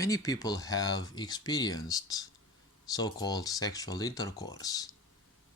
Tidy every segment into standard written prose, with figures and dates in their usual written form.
Many people have experienced so-called sexual intercourse,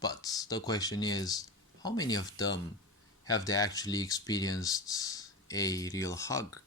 but the question is, how many of them have they actually experienced a real hug?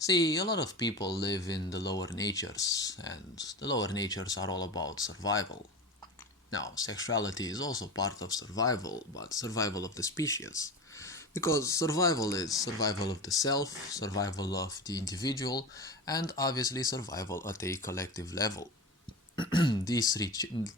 See, a lot of people live in the lower natures, and the lower natures are all about survival. Now, sexuality is also part of survival, but survival of the species. Because survival is survival of the self, survival of the individual, and obviously survival at a collective level. These three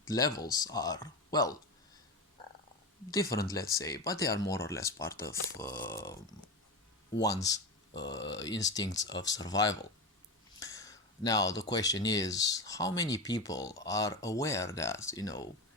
levels are, well, different, let's say, but they are more or less part of one's instincts of survival. Now, the question is, how many people are aware that,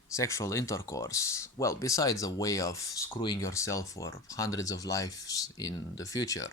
sexual intercourse, well, besides a way of screwing yourself for hundreds of lives in the future,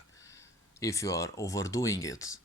if you are overdoing it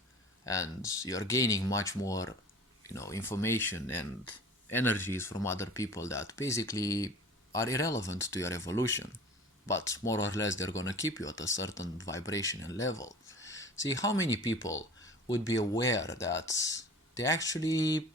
and you're gaining much more, information and energies from other people that basically are irrelevant to your evolution, but more or less they're gonna keep you at a certain vibration and level. See, how many people would be aware that they actually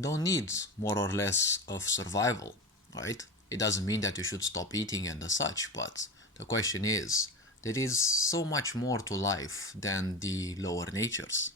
don't need more or less of survival, right? It doesn't mean that you should stop eating and such, but the question is, there is so much more to life than the lower natures.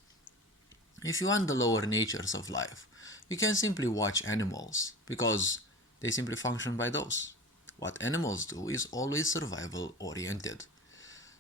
If you want the lower natures of life, you can simply watch animals because they simply function by those. What animals do is always survival oriented.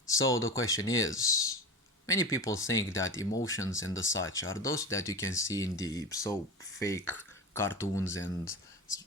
So the question is, many people think that emotions and the such are those that you can see in the so fake cartoons and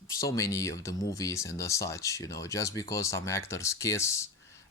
so many of the movies and the such, just because some actors kiss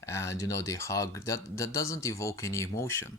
and they hug, that doesn't evoke any emotion.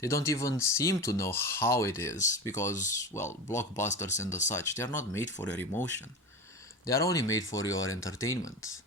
They don't even seem to know how it is because, well, blockbusters and the such, they're not made for your emotion. They are only made for your entertainment.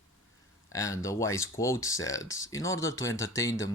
And a wise quote said, in order to entertain the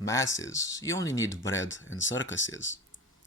masses, you only need bread and circuses.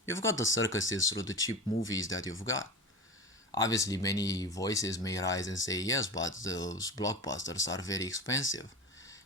You've got the circuses through the cheap movies that you've got. Obviously, many voices may rise and say, yes, but those blockbusters are very expensive.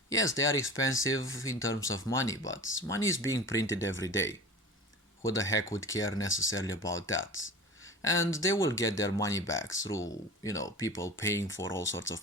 Yes, they are expensive in terms of money, but money is being printed every day. Who the heck would care necessarily about that? And they will get their money back through, people paying for all sorts of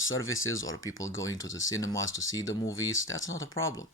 services or people going to the cinemas to see the movies. That's not a problem.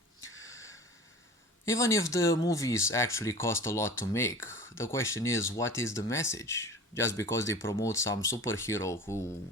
Even if the movies actually cost a lot to make, the question is, what is the message? Just because they promote some superhero who,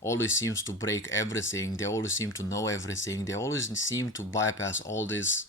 always seems to break everything, they always seem to know everything, they always seem to bypass all this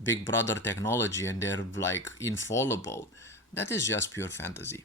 big brother technology and they're like infallible. That is just pure fantasy.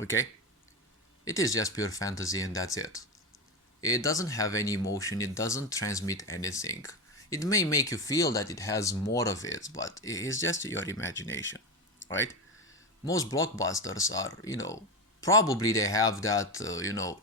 Okay? It is just pure fantasy and that's it. It doesn't have any emotion, it doesn't transmit anything. It may make you feel that it has more of it, but it's just your imagination, right? Most blockbusters are, probably they have that,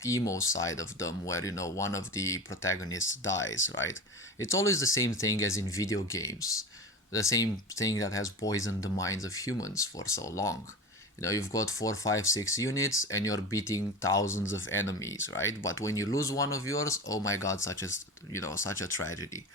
emo side of them where, one of the protagonists dies, right? It's always the same thing as in video games. The same thing that has poisoned the minds of humans for so long. You've got 4, 5, 6 units and you're beating thousands of enemies, right? But when you lose one of yours, oh my god, such a tragedy.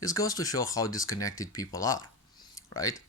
This goes to show how disconnected people are, right?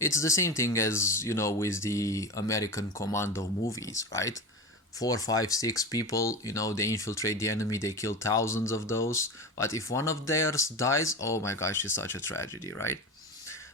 It's the same thing as, with the American Commando movies, right? 4, 5, 6 people, they infiltrate the enemy, they kill thousands of those. But if one of theirs dies, oh my gosh, it's such a tragedy, right?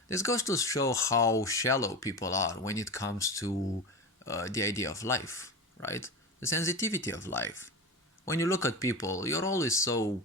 This goes to show how shallow people are when it comes to the idea of life, right? The sensitivity of life. When you look at people, you're always so,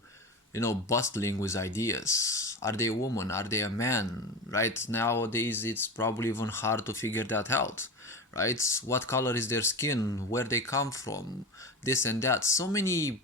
bustling with ideas. Are they a woman? Are they a man? Right? Nowadays, it's probably even hard to figure that out, right? What color is their skin? Where they come from? This and that. So many,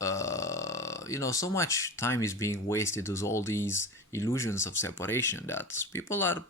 so much time is being wasted with all these illusions of separation that people are,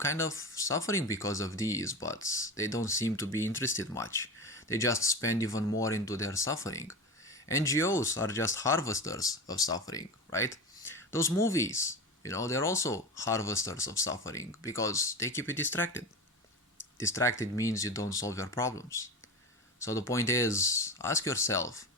kind of suffering because of these, but they don't seem to be interested much. They just spend even more into their suffering. NGOs are just harvesters of suffering, right? Those movies, they're also harvesters of suffering because they keep you distracted. Distracted means you don't solve your problems. So the point is, ask yourself,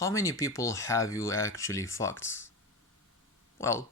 how many people have you actually fucked? Well,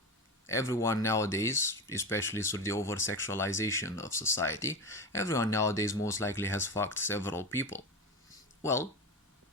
everyone nowadays, especially through the over sexualization of society, everyone nowadays most likely has fucked several people. Well,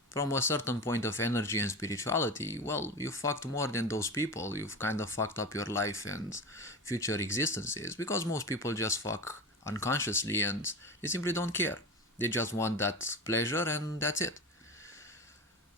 from a certain point of energy and spirituality, well, you fucked more than those people. You've kind of fucked up your life and future existences because most people just fuck unconsciously and they simply don't care. They just want that pleasure and that's it.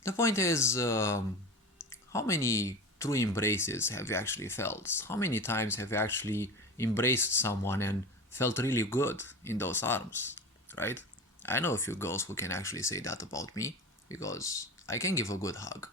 The point is, how many true embraces have you actually felt? How many times have you actually embraced someone and felt really good in those arms, right? I know a few girls who can actually say that about me because I can give a good hug.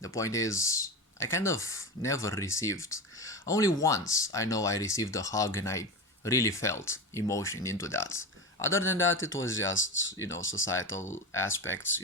The point is, I kind of never received. Only once I know I received a hug and I really felt emotion into that. Other than that, it was just, societal aspects,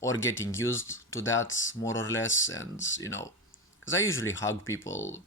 or getting used to that more or less. And because I usually hug people,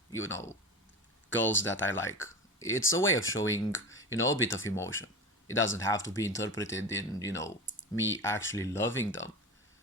girls that I like. It's a way of showing, a bit of emotion. It doesn't have to be interpreted in, me actually loving them.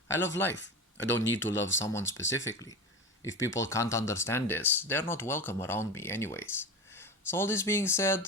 I love life. I don't need to love someone specifically. If people can't understand this, they're not welcome around me anyways. So all this being said,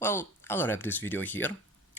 well, I'll wrap this video here.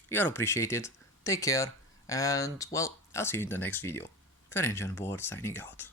You're appreciated. Take care. And, well, I'll see you in the next video. Ferenc Board signing out.